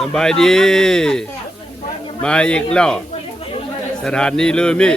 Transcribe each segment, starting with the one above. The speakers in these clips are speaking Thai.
สบายดีมาอีกแล้วสถานีเลยมิ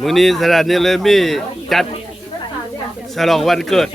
มื้อนี้สถานีเลยมิจัดฉลองวันเกิด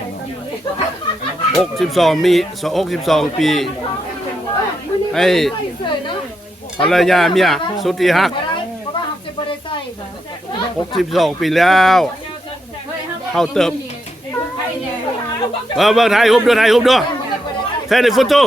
62 ปีให้ภรรยาเมียสุดที่ฮัก62 ปีแล้วเข้าเติบเบิ่งถ่ายรูปด้วยแฟนในโฟโต้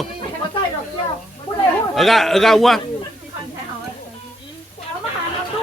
เอากะหัว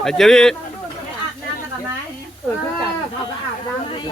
ไอ้เจรี่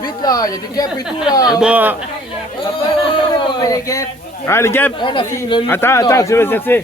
Vite là, il y a des guêpes et tout là. Bon. Allez les guêpes. Attends, je vais chercher.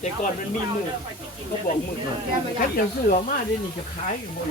แต่ก่อนมันมีหมึกก็บอกหมึกแค่เดี๋ยวเสือมาดินี่จะขายอยู่หมด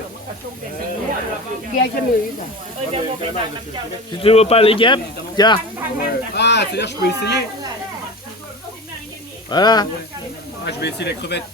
เกียร์จะมีจ้ะ Si tu veux pas les guêpes, tiens. Ah, c'est-à-dire je peux essayer. Voilà. Ah, je vais essayer les crevettes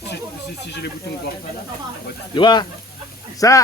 si j'ai les boutons quoi. Tu vois ça,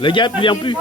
les guêpes, il n'y en plus.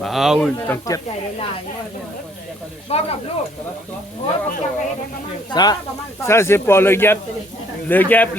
Ah oui, t'inquiète. Ça c'est pour les guêpes,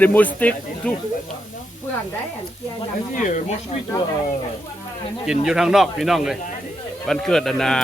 les moustiques, tout. Vas-y, mange-lui toi. กินอยู่ทางนอกพี่น้องเลยวันเกิดอันนา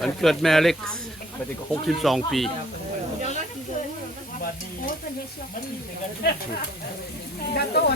วันเกิดแม่เล็ก62 ปีมาโตวั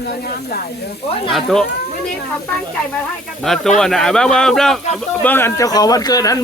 นนี้เขาตั้งใจมาให้กัน มาโตนะบ้างอันเจ้าของวันเกิดนั้น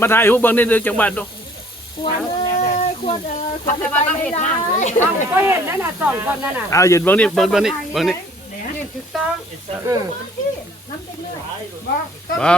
มาถ่ายรูปบางนิดนึงจังหวัดดูแต่ว่าเราเห็นหน้าก็เห็นนั่นน่ะ2 คนนั่นน่ะเอาหยุดบางนี้ยืนถูกต้อง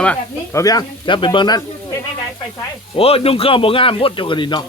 มาพอเพียงจะไปเบิ่งนั้นโอ้ยุ่งเครื่องบ่งามหมดเจ้าก็ดีเนาะ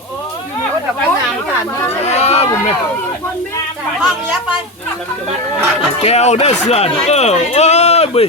แก้วได้เสือโอ้ยบุ้ย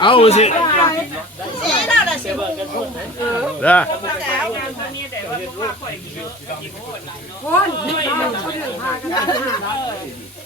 เอาสิได้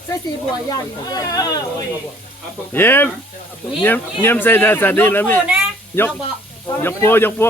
ใส่สีบัวใหญ่เยี่ยมใส่แต่สัตว์นี่แล้วมั้ยยกโป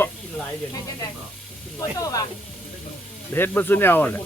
เฮ็ดบ่ซุแนวน่ะ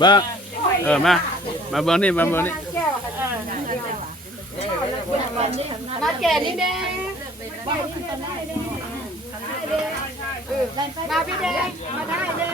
บ้ามาเบิ่งนี่มาแก่นี่แดงมาพี่แดงมาได้แดง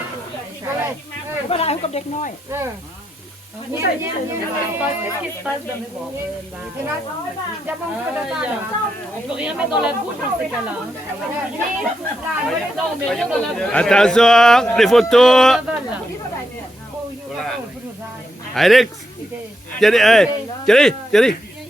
มาได้ให้กับเด็กน้อยเนี่ยAttention, les photos. Alex, Jerry,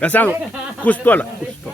Vincent, couche-toi là, couche-toi.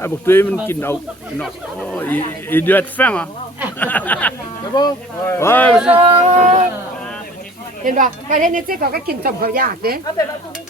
Ah, pour toi, non, il doit être fin, hein. C'est bon? Ouais, monsieur. เห็นป่ะการเล่นนี่ก็กินสมเขายากเด้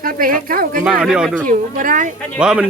ถ้าไปให้เข้าก็ยากขิวก็ได้ว่ามัน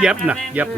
เย็บนะเย็บ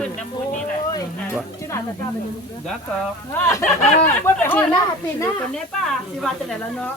ปีหน้าคนนี้ป้าสิว่าจะไหนแล้วเนาะ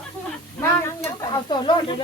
มาเอาตัวโลดเลยเ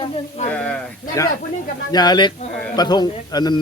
นี่ยผู้นี้กำลังยาเล็กปะทงอันนั้น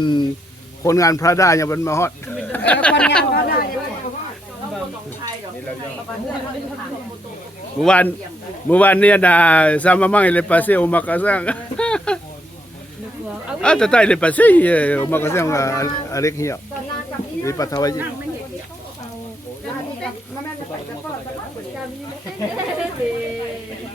คนงานพระได้ยังมันมาฮอดคนงานพระได้ยังมาฮอดเมื่อวานเนี่ยนะsama mang il est passé au magasin ah tata il est passé au magasin avec hier il est pas travaillé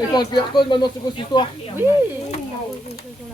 Et quand le QR code maintenant c'est quoi cette histoire? Oui.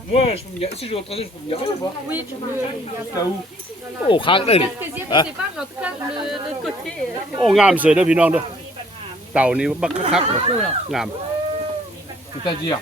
Moi je peux me dire, si je vais au troisième je peux me dire ou pas? Oui tu peux. C'est où? โอ้คักเลยดิ Quatrième je sais pas mais en tout cas le côté โอ้งามสวยเด้อพี่น้องเด้อเต่านี่บักคักเลยงาม C'est-à-dire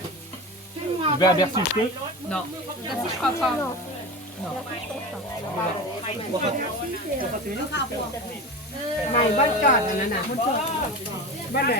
je vais à Bercy je peux? Non Bercy je crois pas ไม่บ้านจอดนั่นน่ะบ้านไหน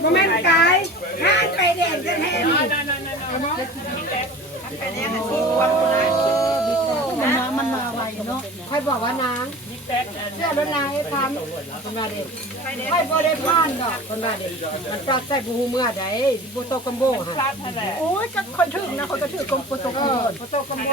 โมเมนต์กายห้างไปเด่นกันแท้นี่ มันมาไวเนาะใครบอกว่านางเชื่อแล้วนางให้ทำคนว่าเด็กใครบ่ได้ผ่านดอกคนว่าเด็กมันปรับใส่บูเมื่อใดบูโตกัมโบฮะโอ้ยก็ค่อยถึงนะค่อยก็ถึงกรมโปโตกัมโบโปโตกัมโบ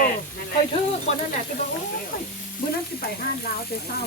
ค่อยถึงคนนั่นแหละที่บอกโอ้ยมื้อนั้นสิไปห้านลาวไปเศร้า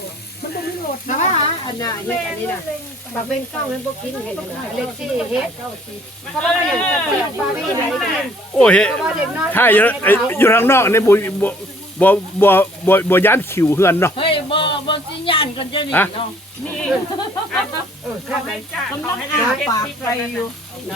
มันบ่มีรถนะอันน่ะเฮ็ดอันนี้น่ะบักเบ่งเศร้านั้นบ่กินเฮ็ดเล็กซี่เฮ็ดเขาว่าอย่างสเปกบาร์บี้ไหนกิน โอ้เฮ้ถ้าอยู่ทางนอกนี่บ่ย่านขิวเฮือนเนาะ เฮ้ยบ่สิย่านกันจะนี่เนาะกำลังอ่านปากไปอยู่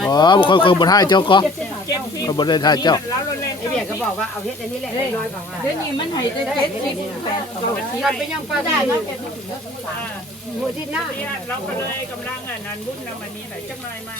อ๋อบ่ค่อยบ่ทายเจ้าก็ก็บ่ได้ทายเจ้า ไอ้เบี้ยก็บอกว่าเอาเฮ็ดอันนี้แหละน้อยกว่า เดี๋ยวนี้มันให้ได้70 เราไปยังปลาได้เนาะมื้อที่หน้า เราก็เลยกำลังนั้นบุญนำอันนี้ไหนจังไดมา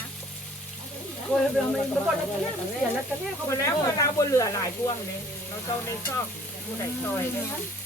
โอ้ยเราไม่บ่ได้เสียแล้วก็แท้เขา บ่แล้วเราบ่เหลือหลายพวงเลยเราต้องได้ซอกผู้ใดซอย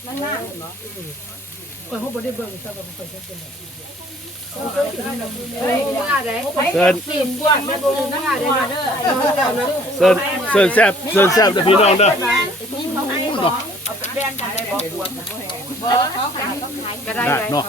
มันน่าเนาะเออเฮาบ่ได้เบิ่งซะว่ามันเป็นจังได๋เฮ้ยมาได้ เซิน กินพวกแม่บ่มาได้เด้อ เซินแซ่บเด้อพี่น้องเด้อ ก็ได้ เนาะ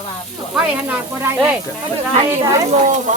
ไว้ขนาดบ่ได้เด้ก็ถึงให้ได้โลบ่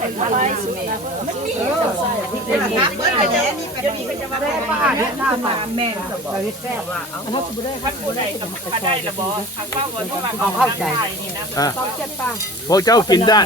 ได้ป้าเนี่ยหน้ามาแม่ก็เฮ็ดแซ่บว่าเอาเฮาสิบ่ได้คันบ่ได้ก็ได้ละบ่คันว่าบ่ต้องเข้าใจนี่นะ อ่ะ ต้องเจ็บป้า พวกเจ้ากินได้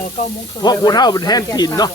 พวกผู้เฒ่าเป็นแทนกินเนาะ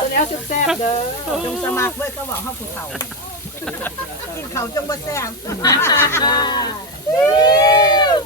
ตัวแล้วแซ่บเด้อจงสมัครเว้ยเขาบอกเฮาผู้เฒ่ากินข้าวจงบ่แซ่บ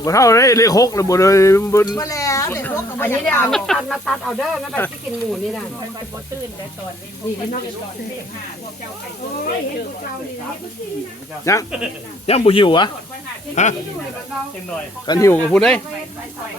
บ่เฒ่าได้เลข6แล้วบ่เลยบ่ บ่แล้วเด็กพวกอันนี้ได้เอามีดมาตัดเอาเด้อนะแบบที่กินหมูนี่น่ะไปบ่ตื่นได้ตอนนี้นี่เนาะโอ้ยเห็นผู้เฒ่านี่นะ ยังบ่หิววะฮะกันหิวกับผู้ใด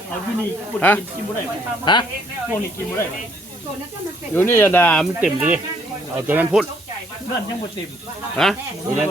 เอาที่นี่พูด ฮะ กินบ่ได้ ฮะ พวกนี้กินบ่ได้ อยู่นี่ดามันเต็มดิเอาตัวนั้นพุด นั่นยังบ่เต็ม ฮะตัวนั้น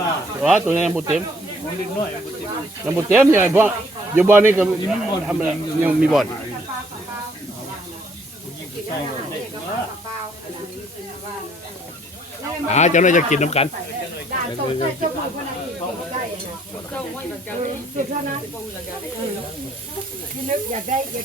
ตัวนั้นยังบ่เต็ม ของเล็กน้อยบ่เต็ม ยังบ่เต็มอย่างพวกอยู่บ่อนี่ก็ทำอะไรยังมีบ่อนเจ้าหน้าจะกินน้ำกัน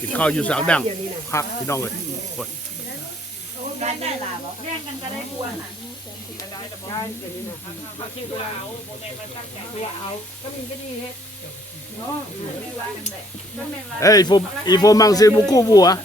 กินข้าวอยู่สาวดังพักพี่น้องเลยกด il faut manger beaucoup vous hein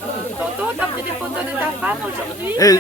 Tonton, t'as pris des photos de ta femme aujourd'hui? et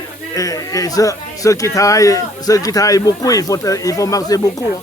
ceux qui travaillent beaucoup il faut manger beaucoup hein.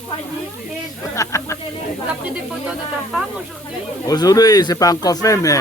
T'as pris des photos de ta femme aujourd'hui? Aujourd'hui c'est pas encore fait mais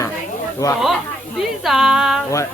tu vois. Oh, bizarre! Ouais.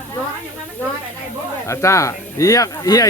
Attends, hier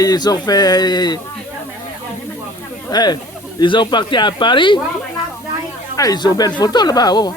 ils ont fait. Ils ont parti à Paris. Ah, ils ont belles photos là-bas. Oh.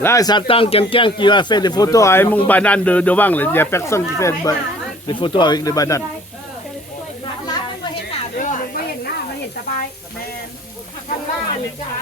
Là, j'attends quelqu'un qui va faire des photos avec mon banane devant. Il n'y a personne qui fait des photos avec des bananes.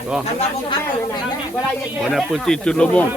Bon. Bon appétit tout le monde.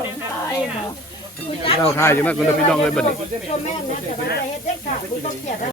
เราทายอย่างนั้นคนละพี่น้องเลยบัดนี้